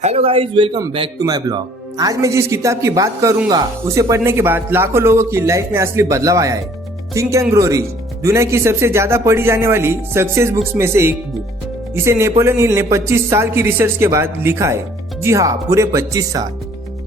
Hello guys, welcome back to my blog. आज मैं जिस किताब की बात करूंगा उसे पढ़ने के बाद लाखों लोगों की लाइफ में असली बदलाव आया है। थिंक एंड ग्रो रिच दुनिया की सबसे ज्यादा पढ़ी जाने वाली सक्सेस बुक्स में से एक बुक। इसे नेपोलियन हिल ने 25 साल की रिसर्च के बाद लिखा है। जी हाँ, पूरे 25 साल।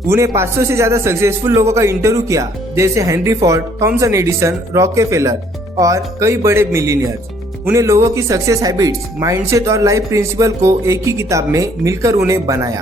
उन्हें 500 से ज्यादा सक्सेसफुल लोगों का इंटरव्यू किया, जैसे हेनरी फोर्ड, थॉमसन एडिसन, रॉकेफेलर और कई बड़े मिलीनियर्स। उन्हें लोगों की सक्सेस हैबिट्स, माइंडसेट और लाइफ प्रिंसिपल को एक ही किताब में मिलकर उन्हें बनाया।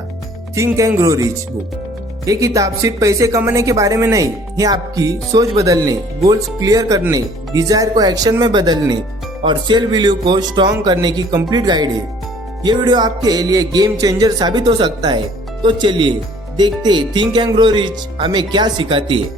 Think and grow rich book. ये किताब सिर्फ पैसे कमाने के बारे में नहीं, ये आपकी सोच बदलने, गोल्स क्लियर करने, डिजायर को एक्शन में बदलने और सेल्फ वैल्यू को स्ट्रॉन्ग करने की कंप्लीट गाइड है। ये वीडियो आपके लिए गेम चेंजर साबित हो सकता है। तो चलिए देखते थिंक एंड ग्रो रिच हमें क्या सिखाती है।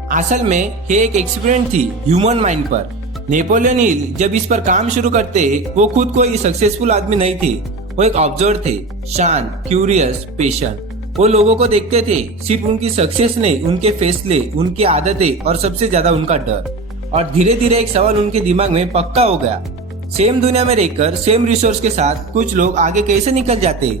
असल में ये एक एक्सपेरिमेंट थी ह्यूमन माइंड पर। नेपोलियन हिल जब इस पर काम शुरू करते, वो खुद कोई सक्सेसफुल आदमी नहीं थे। वो एक ऑब्जर्वर थे, शांत, क्यूरियस, पेशेंट। वो लोगों को देखते थे, सिर्फ उनकी सक्सेस नहीं, उनके फैसले, उनकी आदतें और सबसे ज्यादा उनका डर। और धीरे धीरे एक सवाल उनके दिमाग में पक्का हो गया। सेम दुनिया में रहकर सेम रिसोर्स के साथ कुछ लोग आगे कैसे निकल जाते?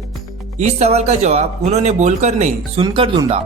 इस सवाल का जवाब उन्होंने बोलकर नहीं, सुनकर ढूंढा।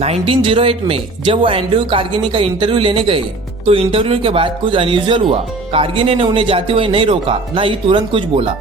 1908 में जब वो एंड्रयू कार्गिनी का इंटरव्यू लेने गए, तो इंटरव्यू के बाद कुछ अनयूजुअल हुआ। कार्गिनी ने उन्हें जाते हुए नहीं रोका, ना ही तुरंत कुछ बोला।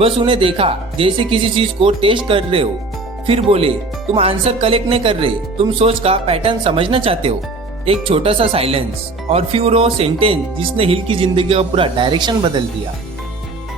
बस उन्हें देखा जैसे किसी चीज को टेस्ट कर रहे हो। फिर बोले, तुम आंसर कलेक्ट नहीं कर रहे, तुम सोच का पैटर्न समझना चाहते हो। एक छोटा सा साइलेंस और फिर वो सेंटेंस जिसने हिल की जिंदगी का पूरा डायरेक्शन बदल दिया।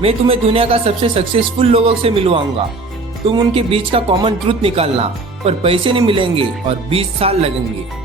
मैं तुम्हें दुनिया का सबसे सक्सेसफुल लोगों से मिलवाऊंगा। तुम उनके बीच का कॉमन ट्रूथ निकालना, पर पैसे नहीं मिलेंगे और 20 साल लगेंगे।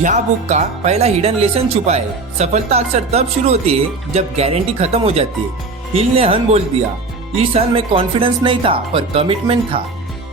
यहाँ बुक का पहला हिडन लेसन छुपा है। सफलता अक्सर तब शुरू होती है जब गारंटी खत्म हो जाती है। हिल ने हन बोल दिया। इस हन में कॉन्फिडेंस नहीं था, पर कमिटमेंट था।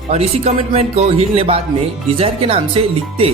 और इसी कमिटमेंट को हिल ने बाद में डिजायर के नाम से लिखते।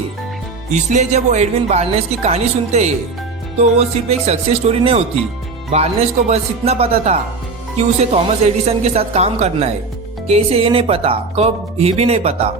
इसलिए जब वो एडविन बार्नेस की कहानी सुनते, तो वो सिर्फ एक सक्सेस स्टोरी नहीं होती। बार्नेस को बस इतना पता था कि उसे थॉमस एडिसन के साथ काम करना है। कैसे ये नहीं पता, कब ये भी नहीं पता।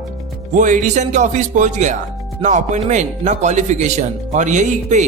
वो एडिसन के ऑफिस पहुंच गया, ना अपॉइंटमेंट ना क्वालिफिकेशन, और यही पे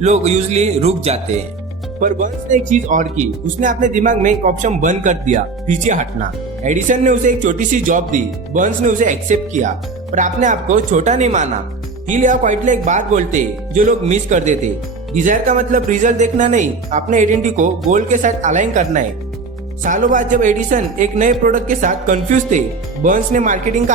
लोग यूजली रुक जाते हैं। पर बर्न्स ने एक चीज और की। उसने अपने दिमाग में एक ऑप्शन बंद कर दिया, पीछे हटना। एडिसन ने उसे एक छोटी सी जॉब दी, बर्न्स ने उसे एक्सेप्ट किया, पर अपने आप को छोटा नहीं माना। हिल या क्वाइटली एक बात बोलते जो लोग मिस कर देते। डिजायर का मतलब रिजल्ट देखना नहीं, अपने आइडेंटिटी को गोल के साथ अलाइन करना है। सालों बाद जब एडिसन एक नए प्रोडक्ट के साथ कंफ्यूज थे, बर्न्स ने मार्केटिंग का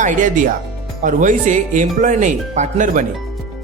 आइडिया दिया और वही से एम्प्लॉय नहीं, पार्टनर बने।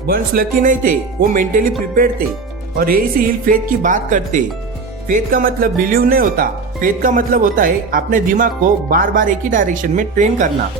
बर्न्स लकी नहीं थे, वो मेंटली प्रिपेयर्ड थे। और यही से हिल फेथ की बात करते। फेथ का मतलब बिलीव नहीं होता, फेथ का मतलब होता है अपने दिमाग को बार बार एक ही डायरेक्शन में ट्रेन करना।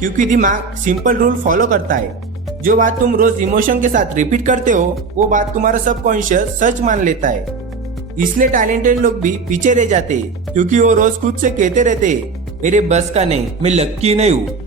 क्योंकि दिमाग सिंपल रूल फॉलो करता है। जो बात तुम रोज इमोशन के साथ रिपीट करते हो, वो बात तुम्हारा सबकॉन्शियस सच मान लेता है। इसलिए टैलेंटेड लोग भी पीछे रह जाते, क्योंकि वो रोज खुद से कहते रहते, मेरे बस का नहीं, मैं लकी नहीं हूँ।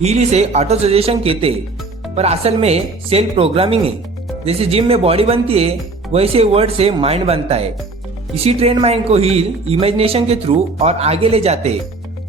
हिल इसे ऑटो सजेशन कहते, पर असल में सेल्फ प्रोग्रामिंग है। जैसे जिम में बॉडी बनती है, वैसे वर्ड से माइंड बनता है। इसी ट्रेन माइंड को हिल इमेजिनेशन के थ्रू और आगे ले जाते।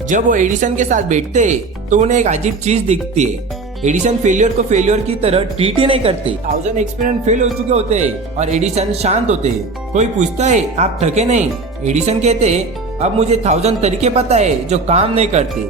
जब वो एडिसन के साथ बैठते, तो उन्हें एक अजीब चीज दिखती है। एडिसन फेलियर को फेलियर की तरह ट्रीट ही नहीं करते। 1000 एक्सपेरिमेंट फेल हो चुके होते हैं और एडिसन शांत होते हैं। कोई पूछता है, आप थके नहीं? एडिसन कहते, अब मुझे 1000 तरीके पता है जो काम नहीं करते।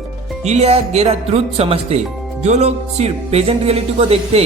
हिल या गहरा ट्रूथ समझते। जो लोग सिर्फ प्रेजेंट रियलिटी को देखते,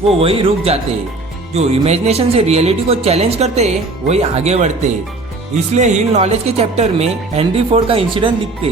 वो वही रुक जाते। जो इमेजिनेशन से रियलिटी को चैलेंज करते, वही आगे बढ़ते। इसलिए हिल नॉलेज के चैप्टर में हेनरी फोर्ड का इंसिडेंट लिखते।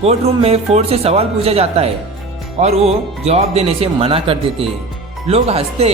कोर्ट रूम में फोर्ड से सवाल पूछा जाता है और वो जवाब देने से मना कर देते हैं। लोग हंसते।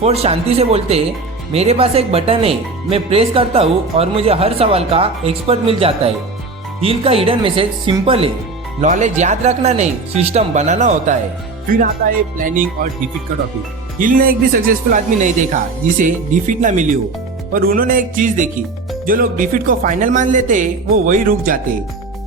फोर्ड शांति से बोलते, मेरे पास एक बटन है, मैं प्रेस करता हूँ और मुझे हर सवाल का एक्सपर्ट मिल जाता है। हिल का हिडन मैसेज सिंपल है, नॉलेज याद रखना नहीं, सिस्टम बनाना होता है। फिर आता है प्लानिंग और डिफीट का टॉपिक। हिल ने एक भी सक्सेसफुल आदमी नहीं देखा जिसे डिफीट ना मिली हो, पर उन्होंने एक चीज देखी। जो लोग डिफीट को फाइनल मान लेते, वो वही रुक जाते,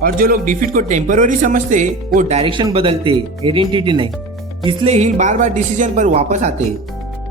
और जो लोग डिफीट को टेम्पररी समझते, वो डायरेक्शन बदलते, आइडेंटिटी नहीं। इसलिए हिल बार बार डिसीजन पर वापस आते।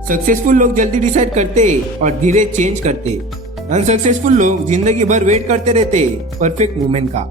सक्सेसफुल लोग जल्दी डिसाइड करते और धीरे चेंज करते। अनसक्सेसफुल लोग जिंदगी भर वेट करते रहते परफेक्ट मोमेंट का,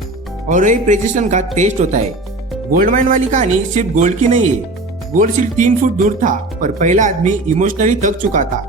और यही प्रेसिशन का टेस्ट होता है। गोल्ड माइन वाली कहानी सिर्फ गोल्ड की नहीं है। गोल्ड सिर्फ 3 फुट दूर था, पर पहला आदमी इमोशनली थक चुका था।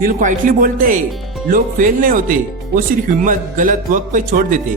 हिल क्वाइटली बोलते, लोग फेल नहीं होते, वो सिर्फ हिम्मत गलत वक्त पे छोड़ देते।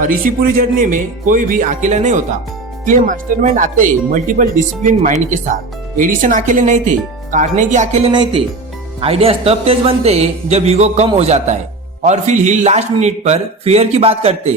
और इसी पूरी जर्नी में कोई भी अकेला नहीं होता। इसलिए मास्टरमाइंड आते मल्टीपल डिसिप्लिन माइंड के साथ। एडिसन अकेले नहीं थे, कार्नेगी अकेले नहीं थे। आइडियाज तब तेज बनते जब ईगो कम हो जाता है। और फिर हिल लास्ट मिनट पर फियर की बात करते।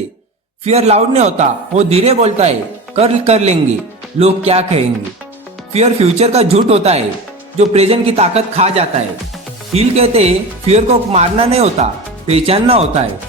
फियर लाउड नहीं होता, वो धीरे बोलता है, कर लेंगे, लोग क्या कहेंगे। फियर फ्यूचर का झूठ होता है जो प्रेजेंट की ताकत खा जाता है। हिल कहते फियर को मारना नहीं होता, पहचानना होता है।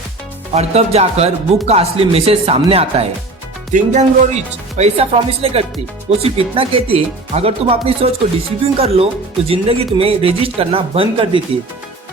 और तब जाकर बुक का असली मैसेज सामने आता है। थिंक एंड ग्रो रिच पैसा प्रॉमिस नहीं करती, वो सिर्फ इतना कहती है अगर तुम अपनी सोच को डिसिप्लिन कर लो तो जिंदगी तुम्हें रेजिस्ट करना बंद कर देती है।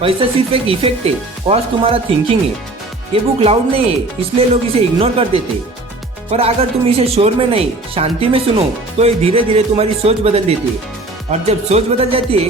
पैसा सिर्फ एक इफेक्ट है, कॉस्ट तुम्हारा थिंकिंग है। ये बुक लाउड नहीं है इसलिए लोग इसे इग्नोर कर देते हैं। पर अगर तुम इसे शोर में नहीं शांति में सुनो तो ये धीरे धीरे तुम्हारी सोच बदल देती है। और जब सोच बदल जाती है,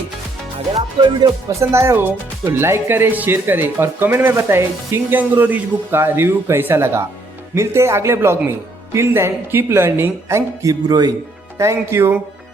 अगर आपको ये वीडियो पसंद आया हो तो लाइक करें, शेयर करें और कमेंट में बताएं think and grow rich book का रिव्यू कैसा लगा। मिलते हैं अगले ब्लॉग में। Till then, keep learning and keep growing. Thank you.